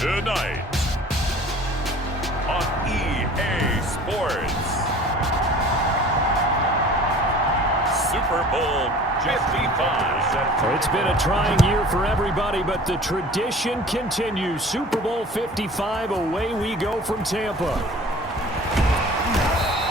Tonight on EA Sports, Super Bowl 55. It's been a trying year for everybody, but the tradition continues. Super Bowl 55, away we go from Tampa.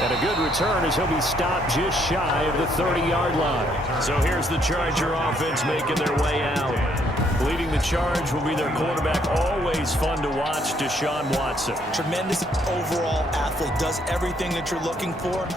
And a good return as he'll be stopped just shy of the 30-yard line. So here's the Charger offense making their way out. Leading the charge will be their quarterback, always fun to watch, Deshaun Watson. Tremendous overall athlete, does everything that you're looking for.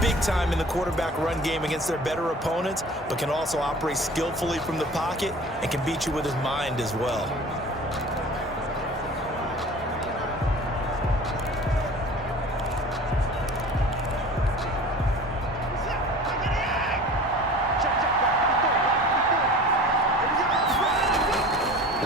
Big time in the quarterback run game against their better opponents, but can also operate skillfully from the pocket and can beat you with his mind as well.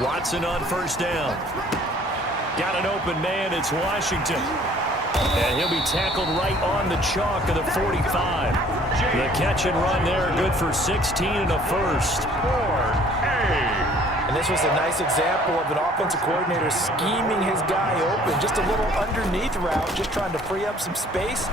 Watson on first down. Got an open man. It's Washington. And he'll be tackled right on the chalk of the 45. The catch and run there, good for 16 and a first. And this was a nice example of an offensive coordinator scheming his guy open. Just a little underneath route, just trying to free up some space.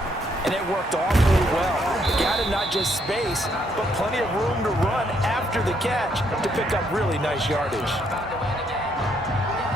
And it worked awfully well. Got it, not just space, but plenty of room to run after the catch to pick up really nice yardage.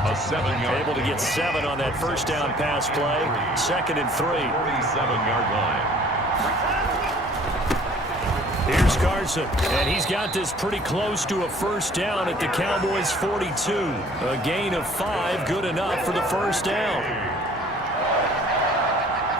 A 7-yard. Able to get 7 on that first down pass play. 2nd and 3. 47-yard line. Here's Carson, and he's got this pretty close to a first down at the Cowboys' 42. A gain of 5, good enough for the first down.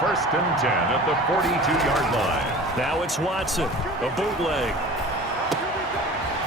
1st and 10 at the 42-yard line. Now it's Watson, a bootleg.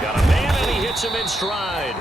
Got a man, and he hits him in stride.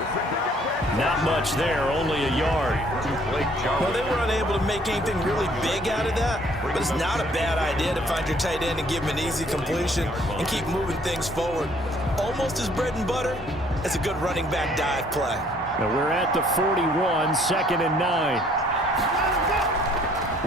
Not much there, only a yard. Well, they were unable to make anything really big out of that, but it's not a bad idea to find your tight end and give him an easy completion and keep moving things forward. Almost as bread and butter as a good running back dive play. Now we're at the 41, 2nd and 9.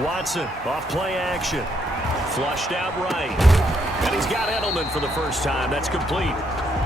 Watson, off play action. Flushed out right. And he's got Edelman for the first time. That's complete.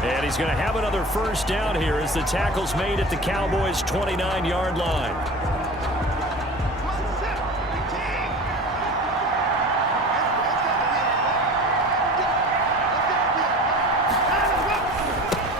And he's going to have another first down here as the tackle's made at the Cowboys' 29-yard line.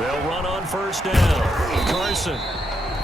They'll run on first down. Carson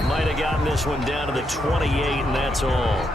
might have gotten this one down to the 28, and that's all.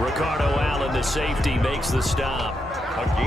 Ricardo Allen, the safety, makes the stop.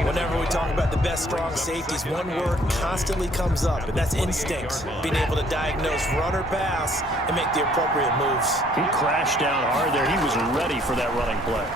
Whenever we talk about the best strong safeties, one word constantly comes up, and that's instincts. Being able to diagnose run or pass and make the appropriate moves. He crashed down hard there. He was ready for that running play.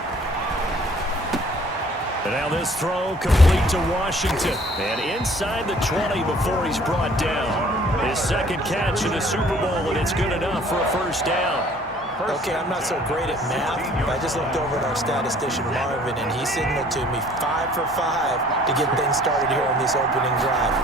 And now this throw complete to Washington. And inside the 20 before he's brought down. His 2nd catch in the Super Bowl, and it's good enough for a first down. Okay, I'm not so great at math, but I just looked over at our statistician, Marvin, and he signaled to me 5 for 5 to get things started here on this opening drive.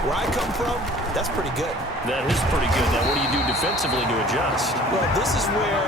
Where I come from, that's pretty good. That is pretty good. Now, what do you do defensively to adjust? Well, this is where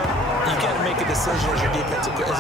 you got to make a decision as a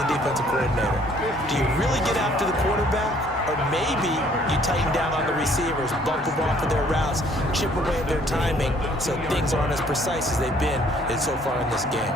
defensive coordinator. Do you really get after the quarterback? Or maybe you tighten down on the receivers, bump them off of their routes, chip away at their timing, so things aren't as precise as they've been so far in this game.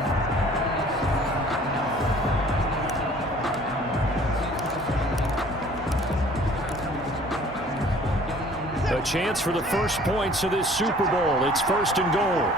A chance for the first points of this Super Bowl. It's 1st and goal.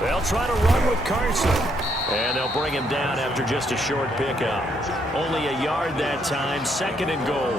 They'll try to run with Carson. And they'll bring him down after just a short pickup. Only a yard that time, 2nd and goal.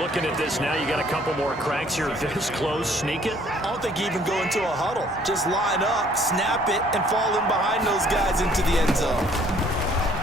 Looking at this now, you got a couple more cracks here. This close, sneak it. I don't think you even go into a huddle. Just line up, snap it, and fall in behind those guys into the end zone.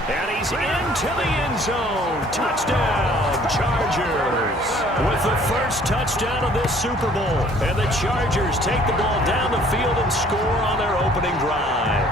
And he's into the end zone. Touchdown, Chargers. With the first touchdown of this Super Bowl. And the Chargers take the ball down the field and score on their opening drive.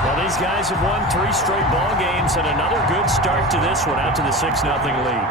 Well, these guys have won 3 straight ball games, and another good start to this one, out to the 6-0 lead.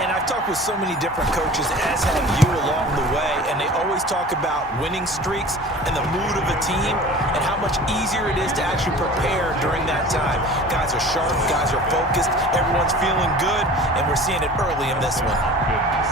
And I've talked with so many different coaches, as have you along the way, and they always talk about winning streaks and the mood of a team and how much easier it is to actually prepare during that time. Guys are sharp, guys are focused, everyone's feeling good, and we're seeing it early in this one.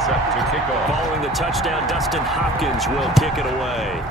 Set to kick off. Following the touchdown, Dustin Hopkins will kick it away.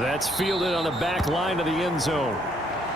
That's fielded on the back line of the end zone.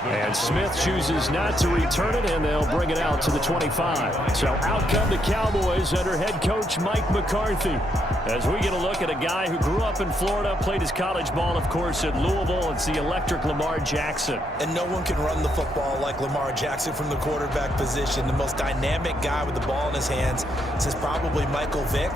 And Smith chooses not to return it, and they'll bring it out to the 25. So out come the Cowboys under head coach Mike McCarthy. As we get a look at a guy who grew up in Florida, played his college ball, of course, at Louisville. It's the electric Lamar Jackson. And no one can run the football like Lamar Jackson from the quarterback position. The most dynamic guy with the ball in his hands since probably Michael Vick.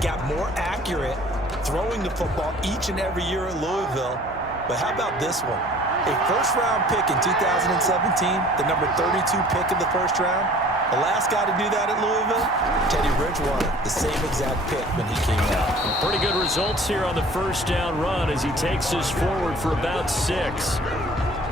Got more accurate throwing the football each and every year at Louisville. But how about this one? A first-round pick in 2017, the number 32 pick in the first round. The last guy to do that at Louisville, Teddy Bridgewater, the same exact pick when he came out. Pretty good results here on the first down run as he takes us forward for about 6.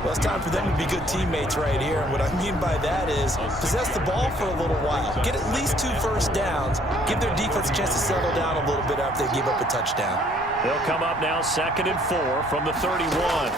Well, it's time for them to be good teammates right here. And what I mean by that is possess the ball for a little while. Get at least 2 first downs. Give their defense a chance to settle down a little bit after they give up a touchdown. They'll come up now 2nd and 4 from the 31.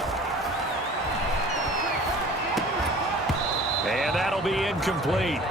And that'll be incomplete.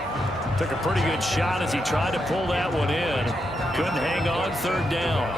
Took a pretty good shot as he tried to pull that one in. Couldn't hang on 3rd down.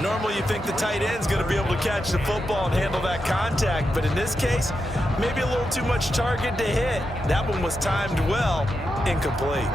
Normally you think the tight end's going to be able to catch the football and handle that contact, but in this case, maybe a little too much target to hit. That one was timed well, incomplete.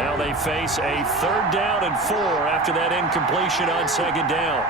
Now they face a 3rd down and 4 after that incompletion on 2nd down.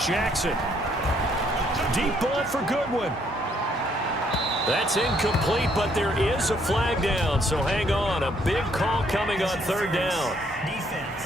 Jackson. Deep ball for Goodwin. That's incomplete, but there is a flag down, so hang on. A big call coming on 3rd down. Defense.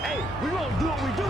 Hey, we gonna do what we do.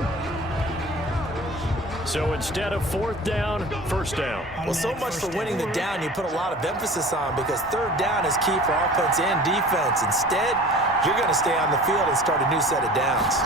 So instead of 4th down, 1st down. Well, so much for winning the down you put a lot of emphasis on because 3rd down is key for offense and defense. Instead, you're going to stay on the field and start a new set of downs.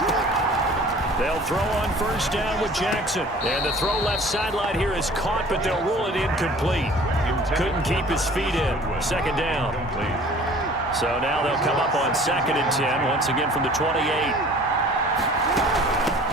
They'll throw on 1st down with Jackson. And the throw left sideline here is caught, but they'll rule it incomplete. Couldn't keep his feet in. 2nd down. So now they'll come up on 2nd and 10, once again from the 28.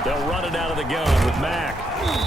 They'll run it out of the gun with Mack.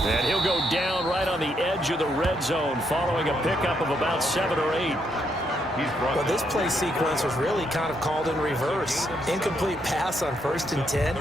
And he'll go down right on the edge of the red zone following a pickup of about 7 or 8. Well, this play sequence was really kind of called in reverse. Incomplete pass on 1st and 10.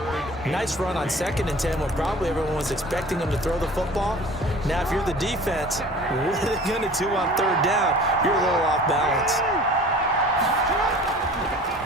Nice run on 2nd and 10 when probably everyone was expecting him to throw the football. Now, if you're the defense, what are they going to do on 3rd down? You're a little off balance.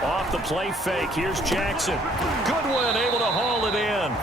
Off the play fake, here's Jackson. Goodwin able to haul it in.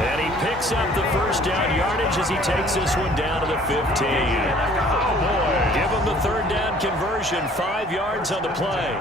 And he picks up the 1st down yardage as he takes this one down to the 15. Oh, boy. Give him the 3rd down conversion, 5 yards on the play.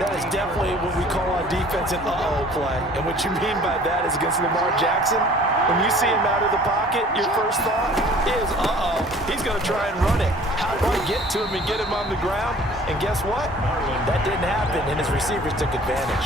That is definitely what we call on defense an uh-oh play. And what you mean by that is against Lamar Jackson, when you see him out of the pocket, your first thought is, uh-oh, he's going to try and run it. How do I get to him and get him on the ground? And guess what? That didn't happen, and his receivers took advantage.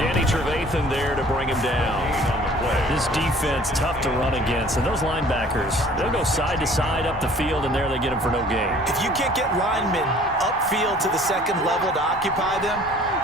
Danny Trevathan there to bring him down. This defense, tough to run against. And those linebackers, they'll go side to side up the field, and there they get him for no gain. If you can't get linemen upfield to the 2nd level to occupy them,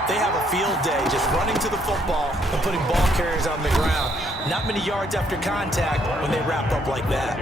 they have a field day just running to the football and putting ball carriers on the ground. Not many yards after contact when they wrap up like that.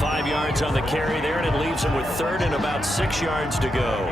5 yards on the carry there, and it leaves him with 3rd and about 6 yards to go.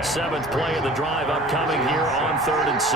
7th play of the drive upcoming here on 3rd and 6.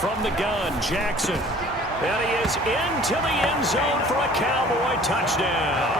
From the gun, Jackson. And he is into the end zone for a Cowboy touchdown.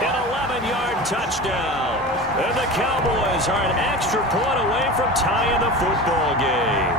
An 11-yard touchdown. And the Cowboys are an extra point away from tying the football game.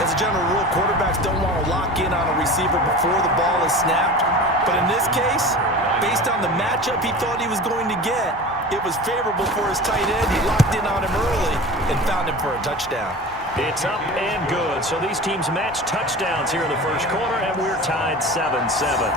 As a general rule, quarterbacks don't want to lock in on a receiver before the ball is snapped. But in this case, based on the matchup he thought he was going to get, it was favorable for his tight end. He locked in on him early and found him for a touchdown. It's up and good. So these teams match touchdowns here in the first quarter, and we're tied 7-7.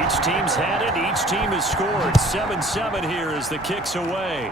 Each team's had it. Each team has scored. 7-7 here as the kick's away.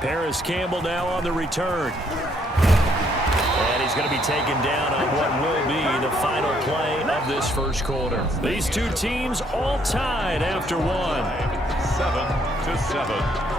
Paris Campbell now on the return. And he's going to be taken down on what will be the final play of this first quarter. These two teams all tied after 1. 7-7.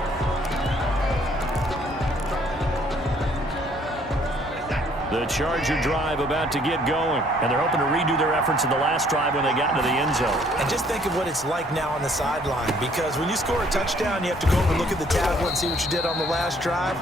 The Charger drive about to get going, and they're hoping to redo their efforts in the last drive when they got into the end zone. And just think of what it's like now on the sideline, because when you score a touchdown, you have to go over and look at the tablet and see what you did on the last drive.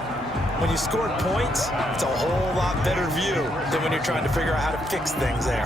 when you scored points, it's a whole lot better view than when you're trying to figure out how to fix things there.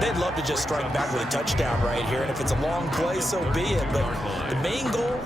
They'd love to just strike back with a touchdown right here, and if it's a long play, so be it. But the main goal,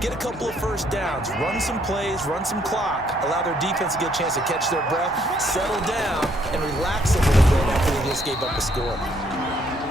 get a couple of first downs, run some plays, run some clock, allow their defense to get a chance to catch their breath, settle down, and relax a little bit after they just gave up a score.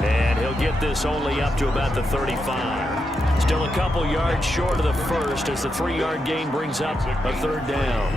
And he'll get this only up to about the 35. Still a couple yards short of the first as the 3-yard gain brings up a third down.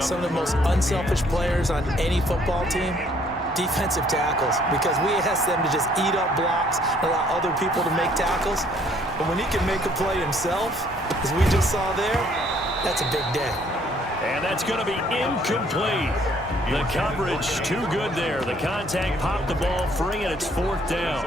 Some of the most unselfish players on any football team, defensive tackles, because we ask them to just eat up blocks and allow other people to make tackles. But when he can make a play himself, as we just saw there, that's a big day. And that's going to be incomplete. The coverage too good there. The contact popped the ball free, and it's 4th down.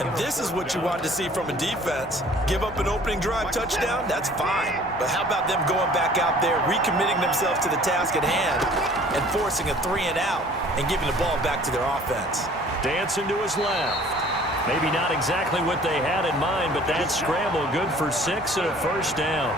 And this is what you want to see from a defense. Give up an opening drive touchdown, that's fine. But how about them going back out there, recommitting themselves to the task at hand, and forcing a 3-and-out and giving the ball back to their offense. Dancing to his left. Maybe not exactly what they had in mind, but that scramble good for 6 and a first down.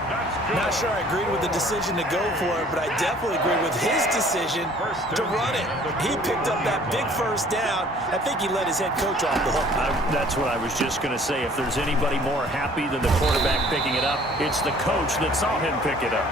Not sure I agreed with the decision to go for it, but I definitely agree with his decision to run it. He picked up that big first down. I think he let his head coach off the hook. That's what I was just going to say. If there's anybody more happy than the quarterback picking it up, it's the coach that saw him pick it up.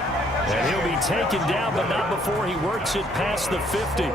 And he'll be taken down, but not before he works it past the 50.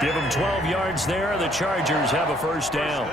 Give them 12 yards there. The Chargers have a first down.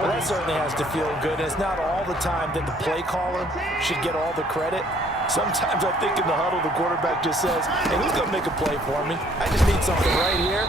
Well, that certainly has to feel good. It's not all the time that the play caller should get all the credit. Sometimes I think in the huddle, the quarterback just says, hey, who's going to make a play for me? I just need something right here.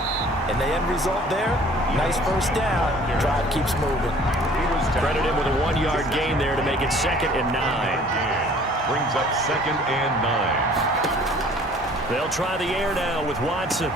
And the end result there, nice first down. Drive keeps moving. Credit him with a 1-yard gain there to make it 2nd and 9. Brings up 2nd and 9. They'll try the air now with Watson.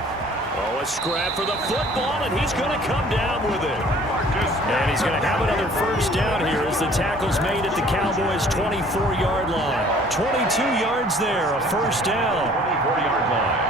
Oh, a scrap for the football, and he's going to come down with it. And he's going to have another first down here as the tackle's made at the Cowboys' 24-yard line. 22 yards there, a first down. 24-yard line.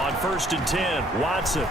On 1st and 10, Watson.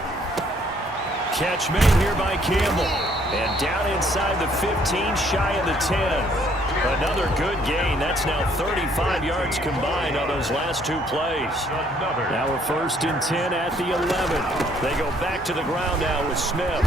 Catch made here by Campbell. And down inside the 15, shy of the 10. Another good gain. That's now 35 yards combined on those last 2 plays. Now we're 1st and 10 at the 11. They go back to the ground now with Smith.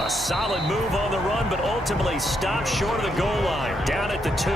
A solid move on the run, but ultimately stopped short of the goal line. Down at the 2.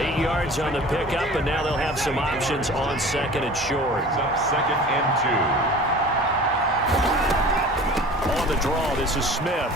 8 yards on the pickup, and now they'll have some options on 2nd and short. 2nd and 2. On the draw, this is Smith.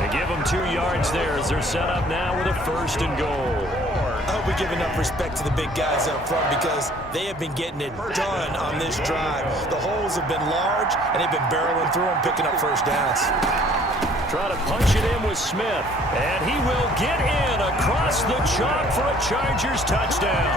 They give them 2 yards there as they're set up now with a 1st and goal. I hope we give enough respect to the big guys up front because they have been getting it done on this drive. The holes have been large, and they've been barreling through them, picking up first downs. Try to punch it in with Smith, and he will get in across the chalk for a Chargers touchdown.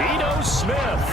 Ito Smith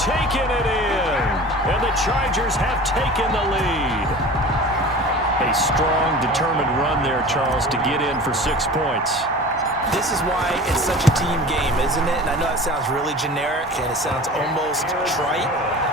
taking it in, and the Chargers have taken the lead. A strong, determined run there, Charles, to get in for 6 points. This is why it's such a team game, isn't it? And I know that sounds really generic, and it sounds almost trite,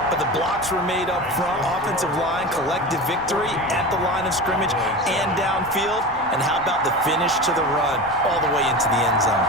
but the blocks were made up front, offensive line, collective victory at the line of scrimmage and downfield. And how about the finish to the run all the way into the end zone?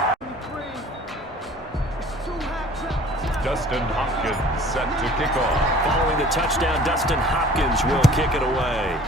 Dustin Hopkins set to kick off. Following the touchdown, Dustin Hopkins will kick it away.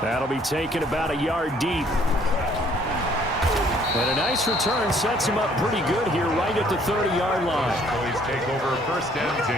That'll be taken about a yard deep. And a nice return sets him up pretty good here right at the 30-yard line. Cowboys take over 1st and 10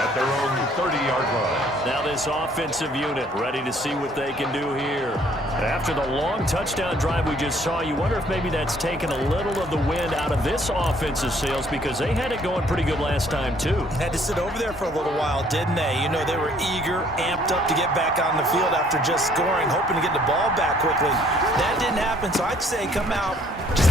at their own 30-yard line. Now this offensive unit ready to see what they can do here. After the long touchdown drive we just saw, you wonder if maybe that's taken a little of the wind out of this offensive sails because they had it going pretty good last time too. Had to sit over there for a little while, didn't they? You know, they were eager, amped up to get back on the field after just scoring, hoping to get the ball back quickly. That didn't happen, so I'd say come out, just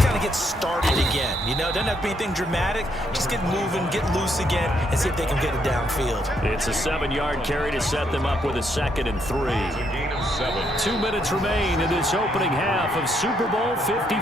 kind of get started again. You know, doesn't have to be anything dramatic. Just get moving, get loose again, and see if they can get it downfield. It's a 7-yard carry to set them up with a 2nd and 3. It's a gain of 7. 2 minutes remain in this opening half of Super Bowl 55.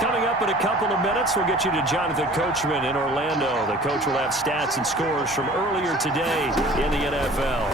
Coming up up in a couple of minutes. We'll get you to Jonathan Coachman in Orlando. The coach will have stats and scores from earlier today in the NFL.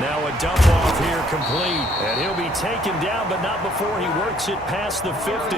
Now a dump off here complete. And he'll be taken down, but not before he works it past the 50.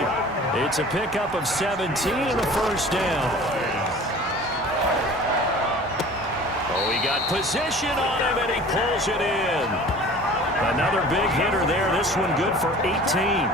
It's a pickup of 17 and a first down. Oh, he got position on him, and he pulls it in. Another big hitter there. This one good for 18.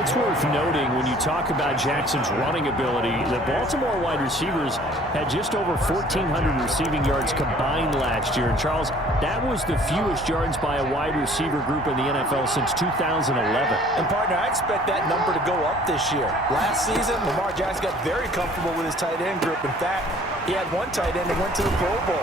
It's worth noting when you talk about Jackson's running ability that Baltimore wide receivers had just over 1,400 receiving yards combined last year. And, Charles, that was the fewest yards by a wide receiver group in the NFL since 2011. And, partner, I expect that number to go up this year. Last season, Lamar Jackson got very comfortable with his tight end group. In fact, he had one tight end that went to the Pro Bowl.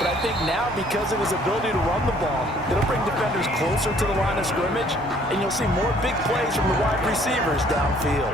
But I think now, because of his ability to run the ball, it'll bring defenders closer to the line of scrimmage, and you'll see more big plays from the wide receivers downfield.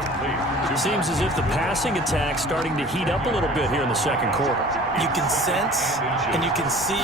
It seems as if the passing attack's starting to heat up a little bit here in the second quarter. You can sense and you can see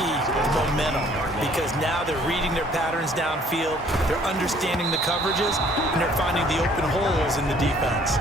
momentum because now they're reading their patterns downfield, they're understanding the coverages, and they're finding the open holes in the defense.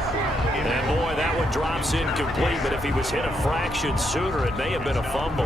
And, boy, that one drops incomplete, but if he was hit a fraction sooner, it may have been a fumble.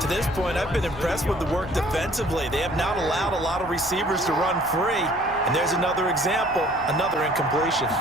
To this point, I've been impressed with the work defensively. They have not allowed a lot of receivers to run free. And there's another example, another incompletion.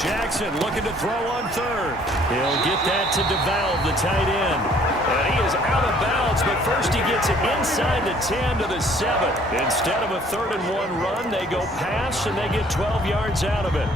Jackson looking to throw on third. He'll get that to DeValve, the tight end. And he is out of bounds, but first he gets it inside the 10 to the 7. Instead of a 3rd-and-1 run, they go pass, and they get 12 yards out of it.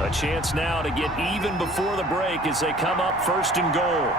A chance now to get even before the break as they come up 1st and goal.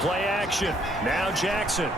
Play action. Now Jackson.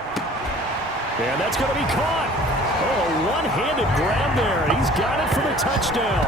And that's going to be caught. Oh, one-handed grab there, and he's got it for the touchdown.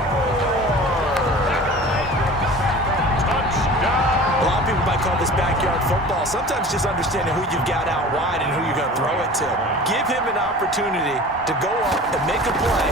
A lot of people might call this backyard football. Sometimes just understanding who you've got out wide and who you're going to throw it to. Give him an opportunity to go up and make a play,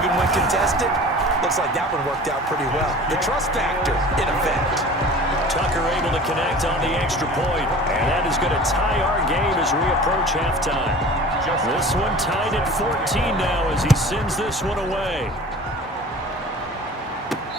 even when contested. Looks like that one worked out pretty well. The trust factor in effect. Tucker able to connect on the extra point, and that is going to tie our game as we approach halftime. This one tied at 14 now as he sends this one away.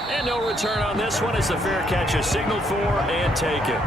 And no return on this one as the fair catch is signaled for and taken.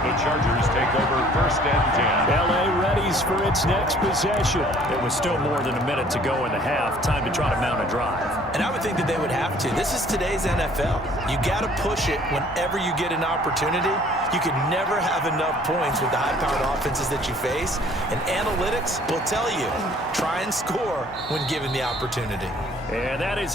The Chargers take over 1st and 10. L.A. readies for its next possession. It was still more than a minute to go in the half. Time to try to mount a drive. And I would think that they would have to. This is today's NFL. You got to push it whenever you get an opportunity. You can never have enough points with the high-powered offenses that you face. And analytics will tell you, try and score when given the opportunity. And that is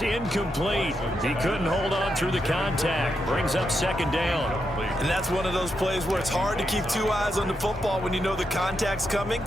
incomplete. He couldn't hold on through the contact. Brings up 2nd down. And that's one of those plays where it's hard to keep 2 eyes on the football when you know the contact's coming,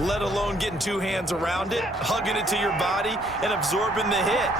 let alone getting 2 hands around it, hugging it to your body, and absorbing the hit,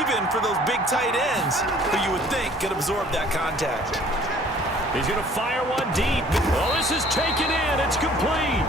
even for those big tight ends who you would think could absorb that contact. He's going to fire one deep. Oh, this is taken in. It's complete.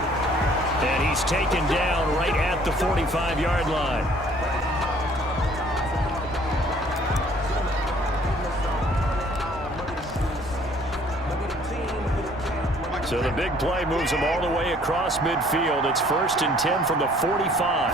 And he's taken down right at the 45-yard line. So the big play moves him all the way across midfield. It's 1st and 10 from the 45.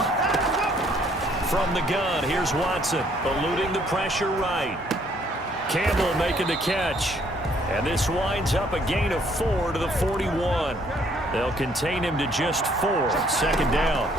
From the gun, here's Watson, eluding the pressure right. Campbell making the catch. And this winds up a gain of 4 to the 41. They'll contain him to just 4. 2nd down.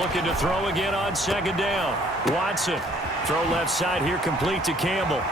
Looking to throw again on 2nd down. Watson, throw left side here, complete to Campbell.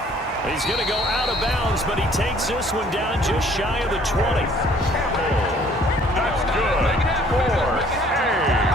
He's going to go out of bounds, but he takes this one down just shy of the 20. That's good.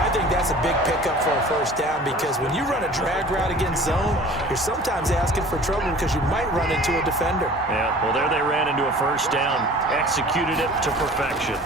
I think that's a big pickup for a 1st down because when you run a drag route against zone, you're sometimes asking for trouble because you might run into a defender. Yeah, well, there they ran into a 1st down, executed it to perfection.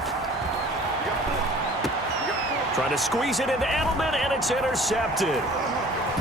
Trying to squeeze it into Edelman, and it's intercepted.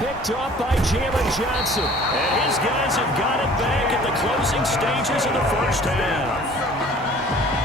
Picked off by Jalen Johnson. And his guys have got it back at the closing stages of the 1st half.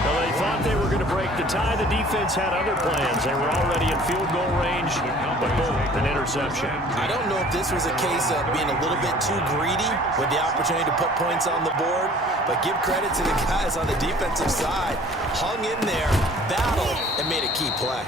Well, they thought they were going to break the tie. The defense had other plans. They were already in field goal range, but boom, an interception. I don't know if this was a case of being a little bit too greedy with the opportunity to put points on the board, but give credit to the guys on the defensive side. Hung in there, battled, and made a key play.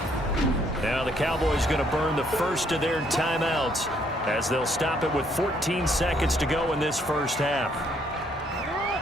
Now the Cowboys going to burn the first of their timeouts as they'll stop it with 14 seconds to go in this first half.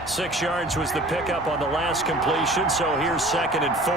6 yards was the pickup on the last completion, so here's 2nd and 4.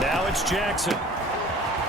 Now it's Jackson.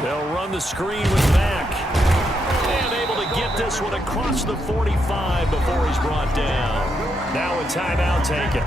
They'll run the screen with Mack. And able to get this one across the 45 before he's brought down. Now a timeout taken.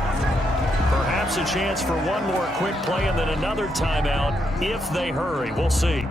Perhaps a chance for one more quick play and then another timeout if they hurry. We'll see.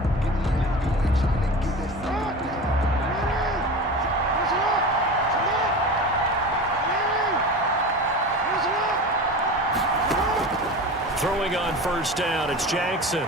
Throwing on first down, it's Jackson.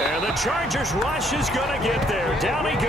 And the Chargers rush is going to get there. Down he goes.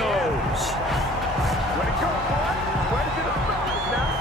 Way to go, boy. Way to get up now.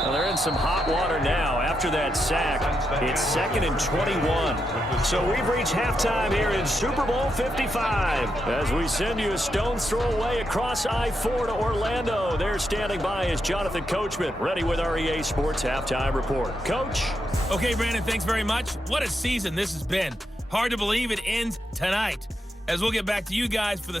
Well, they're in some hot water now. After that sack, it's 2nd and 21. So we've reached halftime here in Super Bowl 55. As we send you a stone's throw away across I-4 to Orlando. There standing by is Jonathan Coachman, ready with our EA Sports Halftime Report. Coach? Okay, Brandon, thanks very much. What a season this has been. Hard to believe it ends tonight, as we'll get back to you guys for the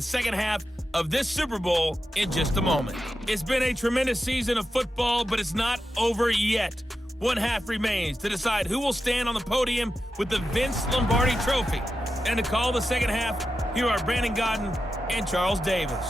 second half of this Super Bowl in just a moment. It's been a tremendous season of football, but it's not over yet. One half remains to decide who will stand on the podium with the Vince Lombardi Trophy. And to call the second half, here are Brandon Godden and Charles Davis.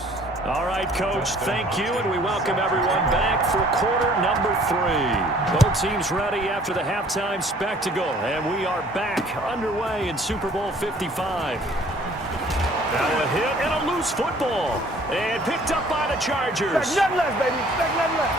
All right, Coach, thank you, and we welcome everyone back for quarter number 3. Both teams ready after the halftime spectacle, and we are back underway in Super Bowl 55. Now a hit and a loose football, and picked up by the Chargers. Expect nothing less, baby. Expect nothing less.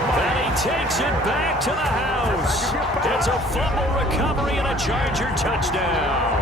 And he takes it back to the house. It's a fumble recovery and a Charger touchdown.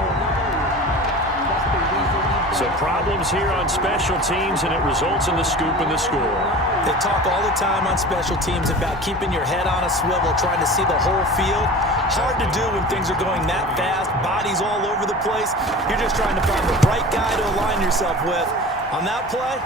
So problems here on special teams, and it results in the scoop and the score. They talk all the time on special teams about keeping your head on a swivel, trying to see the whole field. Hard to do when things are going that fast, bodies all over the place. You're just trying to find the right guy to align yourself with. On that play,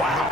wow.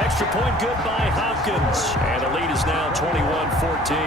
Extra point good by Hopkins. And the lead is now 21-14. 14.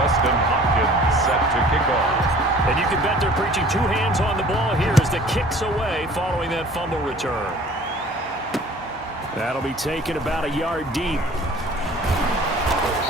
Dustin Hopkins set to kick off. And you can bet they're preaching 2 hands on the ball here as the kick's away following that fumble return. That'll be taken about a yard deep.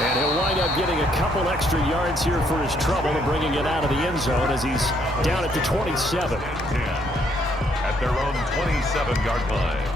And he'll wind up getting a couple extra yards here for his trouble and bringing it out of the end zone as he's down at the 27. At their own 27-yard line.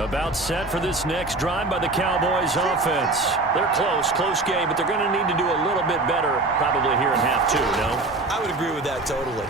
About set for this next drive by the Cowboys offense. They're close game, but they're going to need to do a little bit better probably here in half 2, no? I would agree with that totally.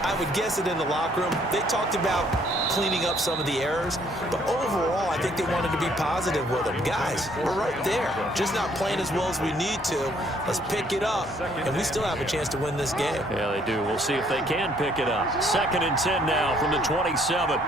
I would guess it in the locker room. They talked about cleaning up some of the errors, but overall, I think they wanted to be positive with them. Guys, we're right there. Just not playing as well as we need to. Let's pick it up, and we still have a chance to win this game. Yeah, they do. We'll see if they can pick it up. 2nd and 10 now from the 27.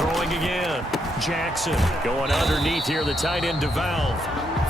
Throwing again. Jackson going underneath here. The tight end DeValve.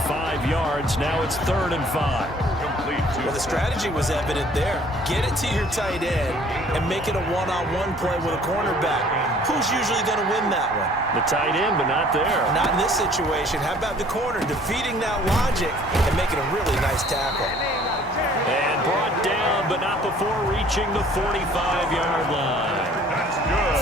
5 yards. Now it's 3rd and 5. Well, the strategy was evident there. Get it to your tight end and make it a one-on-one play with a cornerback. Who's usually going to win that one? The tight end, but not there. Not in this situation. How about the corner defeating that logic and making a really nice tackle? And brought down, but not before reaching the 45-yard line.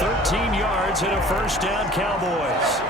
13 yards and a first down, Cowboys.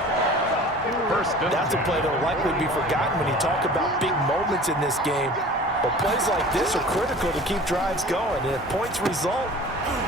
That's a play that will likely be forgotten when you talk about big moments in this game. But plays like this are critical to keep drives going. And if points result,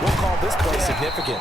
we'll call this play significant.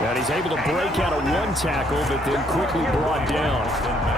And he's able to break out of 1 tackle, but then quickly brought down.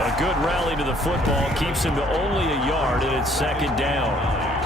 A good rally to the football keeps him to only a yard, and it's 2nd down.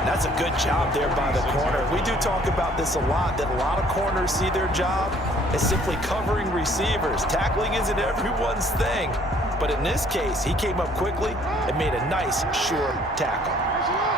That's a good job there by the corner. We do talk about this a lot, that a lot of corners see their job as simply covering receivers. Tackling isn't everyone's thing. But in this case, he came up quickly and made a nice, sure tackle.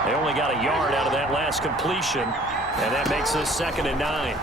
They only got a yard out of that last completion, and that makes this 2nd and 9.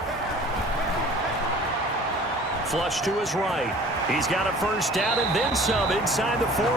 Flush to his right. He's got a first down and then some inside the 40.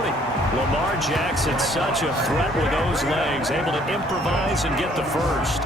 Lamar Jackson, such a threat with those legs, able to improvise and get the first.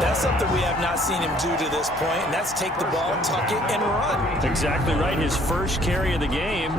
That's something we have not seen him do to this point, and that's take the ball, tuck it, and run. Exactly right. His first carry of the game.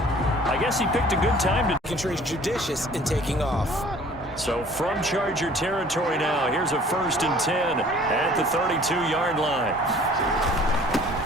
I guess he picked a good time to... He's judicious in taking off. So from Charger territory now, here's a 1st and 10 at the 32-yard line.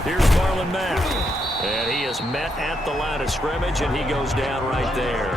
Here's Marlon Mack. And he is met at the line of scrimmage, and he goes down right there.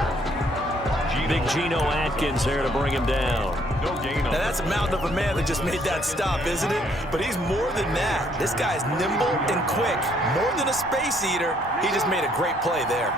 Big Geno Atkins there to bring him down. Now that's a mountain of a man that just made that stop, isn't it? But he's more than that. This guy's nimble and quick. More than a space eater. He just made a great play there.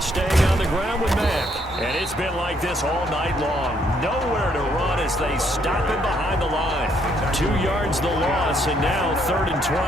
Staying on the ground with Mack. And it's been like this all night long. Nowhere to run as they stop him behind the line. 2 yards the loss, and now 3rd and 12.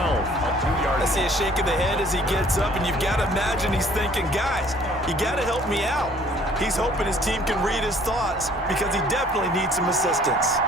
I see a shake of the head as he gets up, and you've got to imagine he's thinking, guys, you got to help me out. He's hoping his team can read his thoughts because he definitely needs some assistance.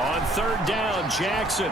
On 3rd down, Jackson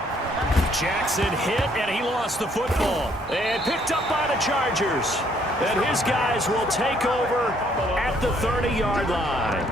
hit, and he lost the football. And picked up by the Chargers. And his guys will take over at the 30-yard line.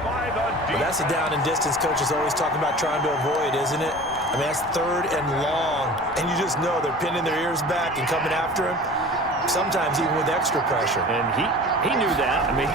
But that's a down and distance coaches always talk about trying to avoid, isn't it? I mean, that's 3rd and long. And you just know they're pinning their ears back and coming after him. Sometimes even with extra pressure. And he knew that. I mean,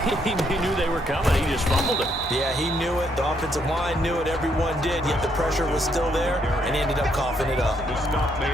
he knew they were coming. He just fumbled it. Yeah, he knew it. The offensive line knew it. Everyone did. Yet the pressure was still there, and he ended up coughing it up.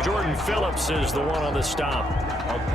Jordan Phillips is the one on the stop.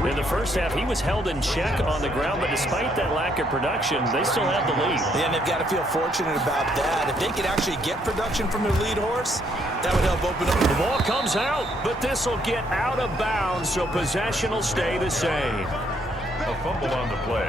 In the first half, he was held in check on the ground, but despite that lack of production, they still have the lead. Yeah, and they've got to feel fortunate about that. If they could actually get production from their lead horse, that would help open up. The ball comes out, but this will get out of bounds, so possession will stay the same. A fumble on the play.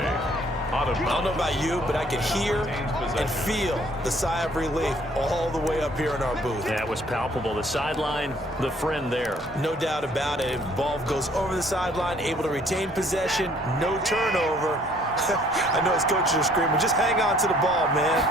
Out of bounds. I don't know about you, but I could hear and feel the sigh of relief all the way up here in our booth. That was palpable. The sideline, the friend there. No doubt about it. The ball goes over the sideline, able to retain possession, no turnover. I know his coaches are screaming, just hang on to the ball, man.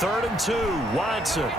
3rd and 2, Watson.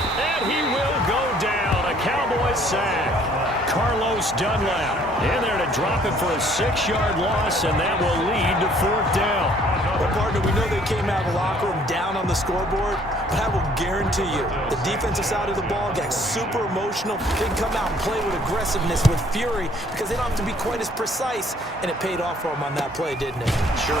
And he will go down. A Cowboys sack. Carlos Dunlap in there to drop it for a 6-yard loss, and that will lead to 4th down. Well, partner, we know they came out of the locker room down on the scoreboard, but I will guarantee you the defensive side of the ball got super emotional. They can come out and play with aggressiveness, with fury, because they don't have to be quite as precise, and it paid off for them on that play, didn't it? Sure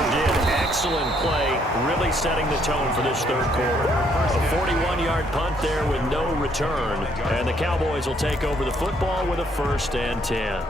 did. Excellent play, really setting the tone for this 3rd quarter. A 41-yard punt there with no return, and the Cowboys will take over the football with a 1st and 10.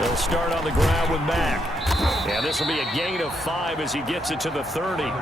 They'll start on the ground with Mack. And this will be a gain of 5 as he gets it to the 30. 25,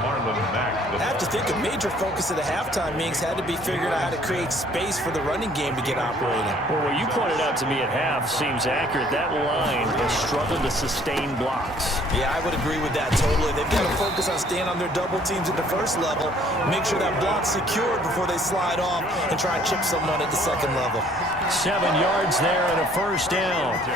Marlon Mack. I have to think a major focus of the halftime meetings had to be figuring out how to create space for the running game to get operating. Well, what you pointed out to me at half seems accurate. That line has struggled to sustain blocks. Yeah, I would agree with that totally. They've got to focus on staying on their double teams at the first level, make sure that block's secured before they slide off and try and chip someone at the second level. 7 yards there and a 1st down.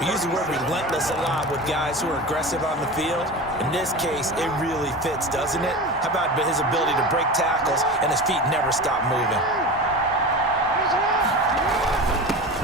We use the word relentless a lot with guys who are aggressive on the field. In this case, it really fits, doesn't it? How about his ability to break tackles and his feet never stop moving?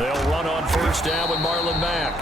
They'll run on 1st down with Marlon Mack.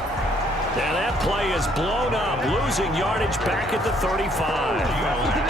And that play is blown up, losing yardage back at the 35.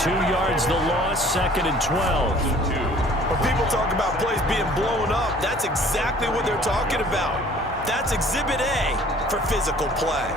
2 yards the loss, 2nd and 12. When people talk about plays being blown up, that's exactly what they're talking about. That's Exhibit A for physical play.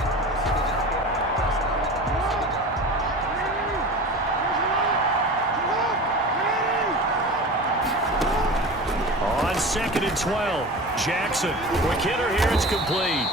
On 2nd and 12, Jackson. Quick hitter here, it's complete.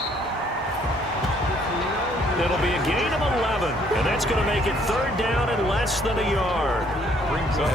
It'll be a gain of 11, and that's going to make it 3rd down and less than a yard.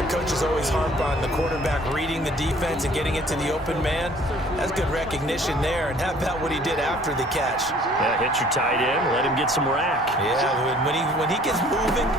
Coaches always harp on the quarterback reading the defense and getting it to the open man. That's good recognition there. And how about what he did after the catch? Yeah, hit your tight end, let him get some rack. Yeah, when he gets moving,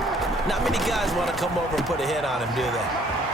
Not many guys want to come over and put a hit on him, do they?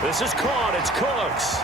This is caught. It's Cooks.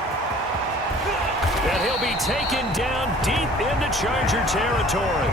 And he'll be taken down deep into Charger territory.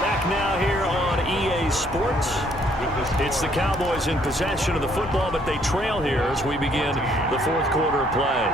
Back now here on EA Sports. It's the Cowboys in possession of the football, but they trail here as we begin the fourth quarter of play.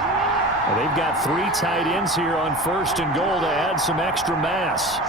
And they've got 3 tight ends here on 1st and goal to add some extra mass.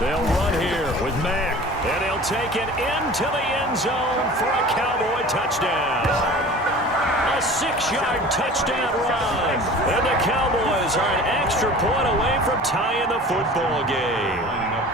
They'll run here with Mack, and he'll take it into the end zone for a Cowboy touchdown. A 6-yard touchdown run, and the Cowboys are an extra point away from tying the football game.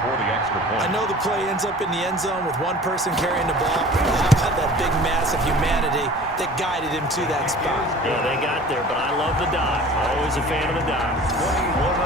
I know the play ends up in the end zone with one person carrying the ball. How about that big mass of humanity that guided him to that spot? Yeah, they got there, but I love the dive. Always a fan of the dive.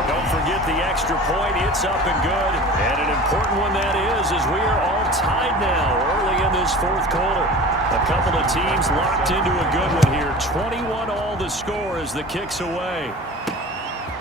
Don't forget the extra point. It's up and good. And an important one that is, as we are all tied now early in this fourth quarter. A couple of teams locked into a good one here. 21 all the score as the kick's away.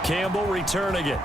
Campbell returning it.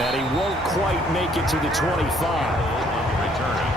And he won't quite make it to the 25. Returning.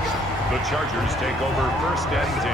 The Chargers take over 1st and 10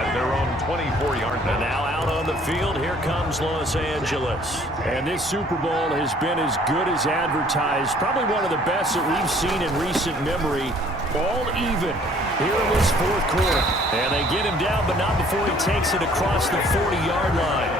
at their own 24-yard line. And now out on the field, here comes Los Angeles. And this Super Bowl has been as good as advertised. Probably one of the best that we've seen in recent memory. All even here in this fourth quarter. And they get him down, but not before he takes it across the 40-yard line.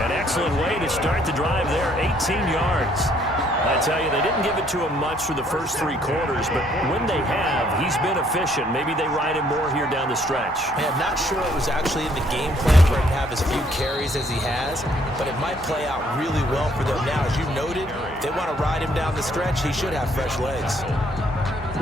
An excellent way to start the drive there, 18 yards. I tell you, they didn't give it to him much for the first 3 quarters, but when they have, he's been efficient. Maybe they ride him more here down the stretch. I'm not sure it was actually in the game plan for him to have as few carries as he has, but it might play out really well for them now. As you noted, if they want to ride him down the stretch, he should have fresh legs.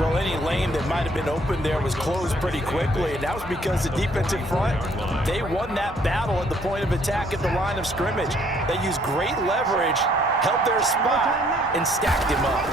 Well, any lane that might have been open there was closed pretty quickly, and that was because the defensive front, they won that battle at the point of attack at the line of scrimmage. They used great leverage, held their spot, and stacked him up.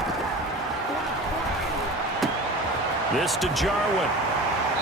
This to Jarwin.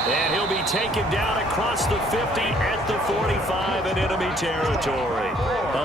And he'll be taken down across the 50 at the 45 in enemy territory.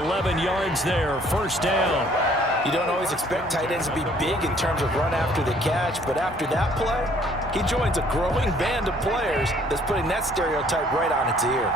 11 yards there, 1st down. You don't always expect tight ends to be big in terms of run after the catch, but after that play, he joins a growing band of players that's putting that stereotype right on its ear.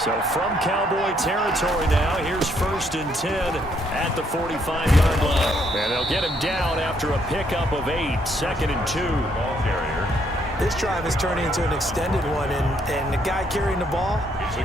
So from Cowboy territory now, here's 1st and 10 at the 45-yard line. And they'll get him down after a pickup of 8, 2nd and 2. Ball carrier. This drive is turning into an extended one, and the guy carrying the ball,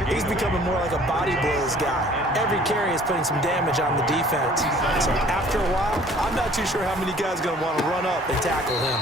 he's becoming more like a body blows guy. Every carry is putting some damage on the defense. So after a while, I'm not too sure how many guys are going to want to run up and tackle him.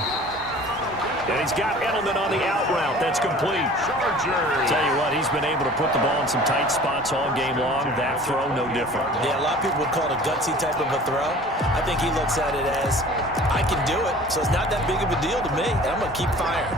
And he's got Edelman on the out route. That's complete. Chargers. Tell you what, he's been able to put the ball in some tight spots all game long. That throw, no different. Yeah, a lot of people would call it a gutsy type of a throw. I think he looks at it as, I can do it, so it's not that big of a deal to me, and I'm going to keep firing.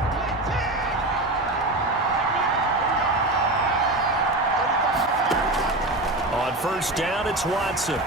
On 1st down, it's Watson.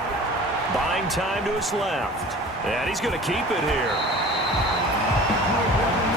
Buying time to his left. And he's going to keep it here.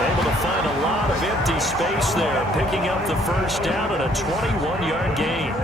Able to find a lot of empty space there, picking up the 1st down and a 21-yard gain.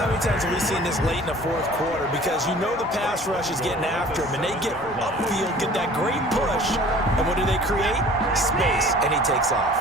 How many times have we seen this late in the fourth quarter? Because you know the pass rush is getting after him, and they get upfield, get that great push, and what do they create? Space, and he takes off.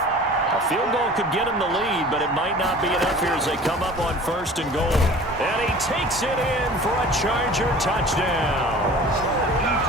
A field goal could get him the lead, but it might not be enough here as they come up on 1st and goal. And he takes it in for a Charger touchdown.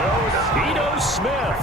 Ito Smith,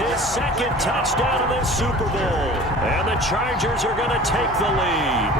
his 2nd touchdown of this Super Bowl. And the Chargers are going to take the lead.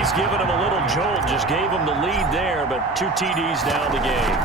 He's given him a little jolt, just gave him the lead there, but 2 TDs down the game.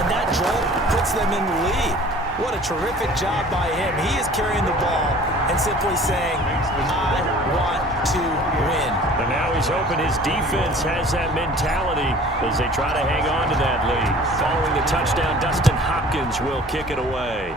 And that jolt puts them in the lead. What a terrific job by him. He is carrying the ball and simply saying, I want to win. And now he's hoping his defense has that mentality as they try to hang on to that lead. Following the touchdown, Dustin Hopkins will kick it away.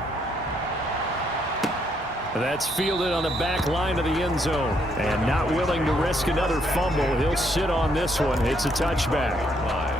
That's fielded on the back line of the end zone. And not willing to risk another fumble, he'll sit on this one. It's a touchback.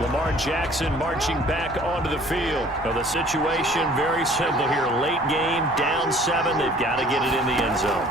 Lamar Jackson marching back onto the field. Now the situation very simple here. Late game, down 7. They've got to get it in the end zone.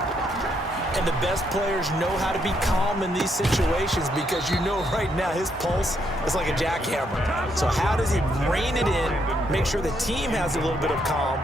And the best players know how to be calm in these situations because you know right now his pulse is like a jackhammer. So how does he rein it in, make sure the team has a little bit of calm,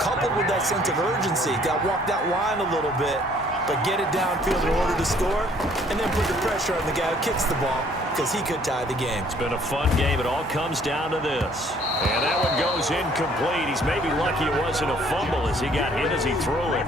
coupled with that sense of urgency, got to walk that line a little bit, but get it downfield in order to score, and then put the pressure on the guy who kicks the ball because he could tie the game. It's been a fun game. It all comes down to this. And that one goes incomplete. He's maybe lucky it wasn't a fumble as he got hit as he threw it.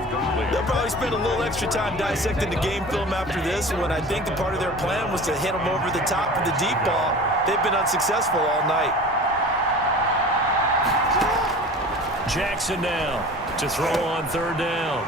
They'll probably spend a little extra time dissecting the game film after this when I think the part of their plan was to hit him over the top of the deep ball. They've been unsuccessful all night. Jackson now to throw on third down.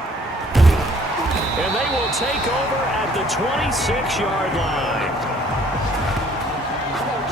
And they will take over at the 26-yard line.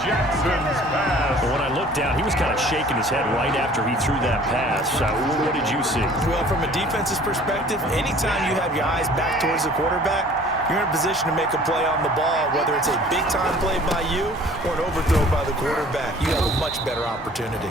Jackson's pass. When I looked down, he was kind of shaking his head right after he threw that pass. What did you see? Well, from a defense's perspective, anytime you have your eyes back towards the quarterback, you're in a position to make a play on the ball, whether it's a big-time play by you or an overthrow by the quarterback. You have a much better opportunity.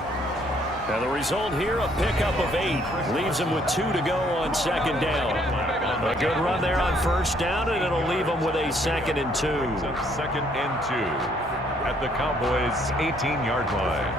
Now the result here, a pickup of 8. Leaves him with 2 to go on second down. A good run there on first down, and it'll leave him with a 2nd and 2. Second and 2 at the Cowboys' 18-yard line.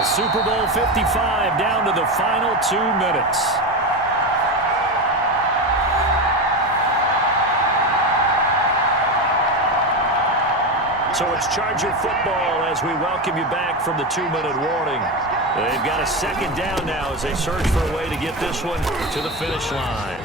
A Super Bowl 55 down to the final 2 minutes. So it's Charger football as we welcome you back from the 2-minute warning. They've got a second down now as they search for a way to get this one to the finish line.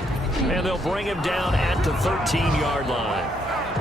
And they'll bring him down at the 13-yard line.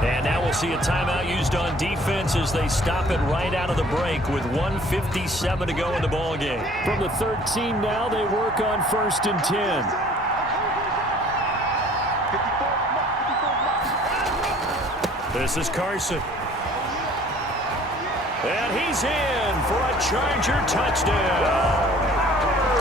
And now we'll see a timeout used on defense as they stop it right out of the break with 1:57 to go in the ballgame. From the 13 now, they work on 1st and 10. This is Carson. And he's in for a Charger touchdown.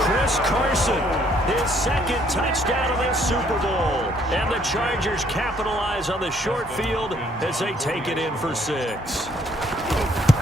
Chris Carson, his 2nd touchdown of this Super Bowl. And the Chargers capitalize on the short field as they take it in for 6.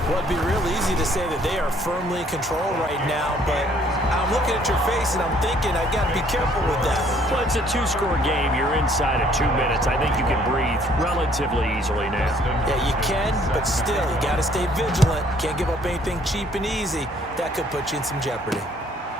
Well, it'd be real easy to say that they are firmly in control right now, but I'm looking at your face and I'm thinking I've got to be careful with that. Well, it's a 2-score game. You're inside of 2 minutes. I think you can breathe relatively easily now. Yeah, you can, but still, you got to stay vigilant. Can't give up anything cheap and easy. That could put you in some jeopardy.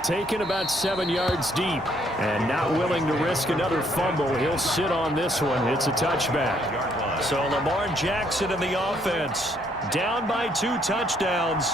Taken about 7 yards deep and not willing to risk another fumble. He'll sit on this one. It's a touchback. So Lamar Jackson in the offense. Down by 2 touchdowns.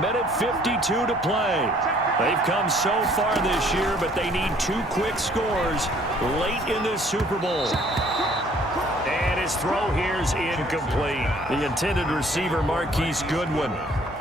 1:52 to play. They've come so far this year, but they need 2 quick scores late in this Super Bowl. And his throw here is incomplete. The intended receiver, Marquise Goodwin.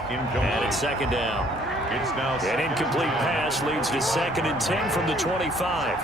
And it's 2nd down. It's now An incomplete pass leads to 2nd and 10 from the 25.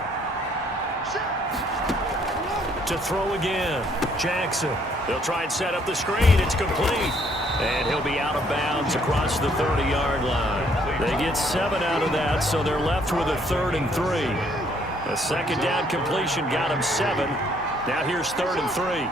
To throw again, Jackson. They'll try and set up the screen. It's complete. And he'll be out of bounds across the 30-yard line. They get 7 out of that, so they're left with a 3rd and 3. A 2nd down completion got him 7. Now here's 3rd and 3.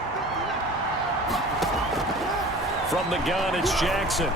From the gun, it's Jackson.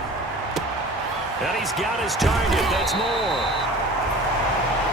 And he's got his target. That's Moore.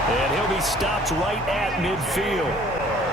And he'll be stopped right at midfield.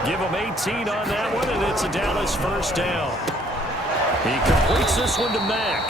Give him 18 on that one, and it's a Dallas 1st down. He completes this one to Mack.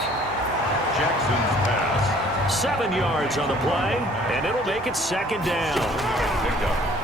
Jackson's pass. 7 yards on the play, and it'll make it 2nd down.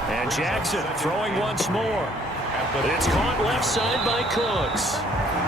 And Jackson throwing once more. It's caught left side by Cooks.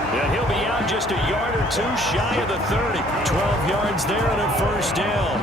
And he'll be out just a yard or 2 shy of the 30. 12 yards there and a 1st down.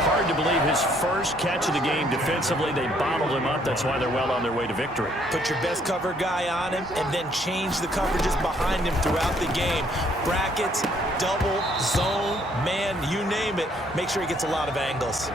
Hard to believe his first catch of the game defensively. They bottled him up. That's why they're well on their way to victory. Put your best cover guy on him and then change the coverages behind him throughout the game. Brackets, double, zone, man, you name it. Make sure he gets a lot of angles.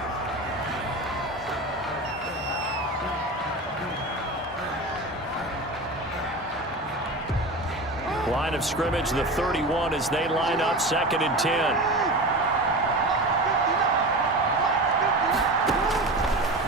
Line of scrimmage, the 31 as they line up 2nd and 10.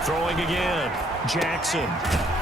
Throwing again. Jackson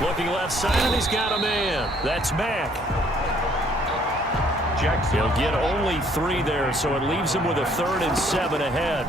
looking left side, and he's got a man. That's Mack. Jackson. He'll get only 3 there, so it leaves him with a 3rd and 7 ahead.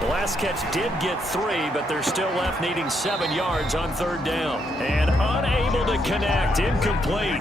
The last catch did get 3, but they're still left needing 7 yards on 3rd down. And unable to connect, incomplete.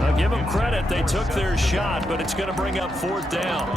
I'll give them credit, they took their shot, but it's going to bring up 4th down.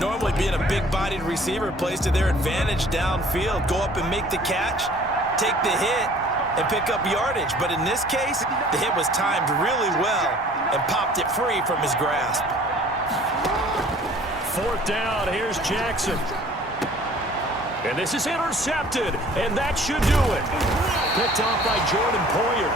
Normally being a big-bodied receiver plays to their advantage downfield. Go up and make the catch, take the hit, and pick up yardage. But in this case, the hit was timed really well and popped it free from his grasp. 4th down, here's Jackson. And this is intercepted, and that should do it. Picked off by Jordan Poyer.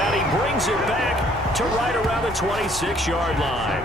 And he brings it back to right around the 26-yard line.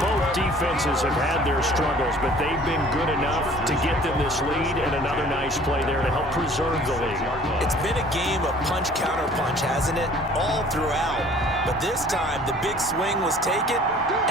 Both defenses have had their struggles, but they've been good enough to get them this lead, and another nice play there to help preserve the lead. It's been a game of punch-counter-punch, hasn't it? All throughout. But this time, the big swing was taken,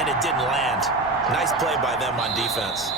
and it didn't land. Nice play by them on defense.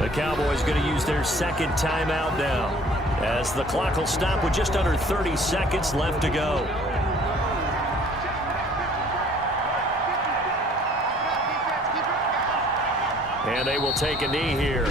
The Cowboys going to use their 2nd timeout now, as the clock will stop with just under 30 seconds left to go. And they will take a knee here.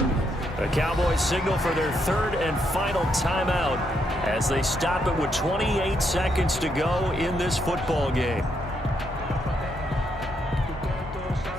The Cowboys signal for their 3rd and final timeout as they stop it with 28 seconds to go in this football game.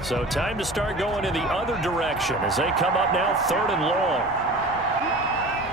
So time to start going in the other direction as they come up now 3rd and long.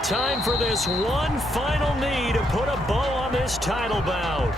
Time for this one final knee to put a bow on this title bout.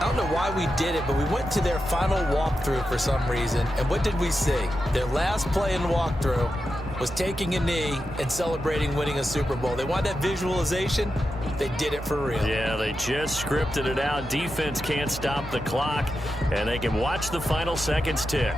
I don't know why we did it, but we went to their final walkthrough for some reason, and what did we see? Their last play in walkthrough was taking a knee and celebrating winning a Super Bowl. They want that visualization. They did it for real. Yeah, they just scripted it out. Defense can't stop the clock, and they can watch the final seconds tick.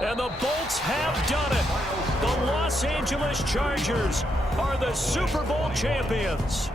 And the Bolts have done it. The Los Angeles Chargers are the Super Bowl champions.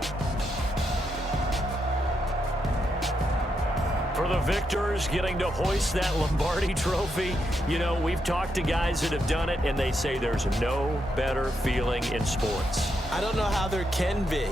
For the victors, getting to hoist that Lombardi trophy, you know, we've talked to guys that have done it, and they say there's no better feeling in sports. I don't know how there can be.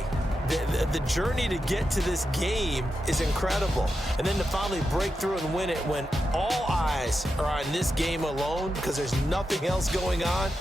The journey to get to this game is incredible. And then to finally break through and win it when all eyes are on this game alone because there's nothing else going on,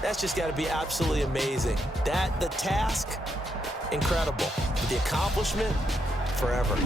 that's just got to be absolutely amazing. The task, incredible. The accomplishment, forever.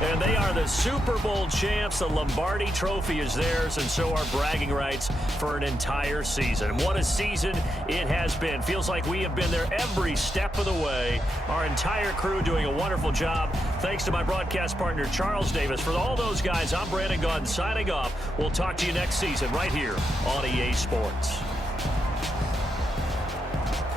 And they are the Super Bowl champs. The Lombardi trophy is theirs, and so are bragging rights for an entire season. And what a season it has been. Feels like we have been there every step of the way. Our entire crew doing a wonderful job. Thanks to my broadcast partner, Charles Davis. For all those guys, I'm Brandon Gaudin signing off. We'll talk to you next season right here on EA Sports.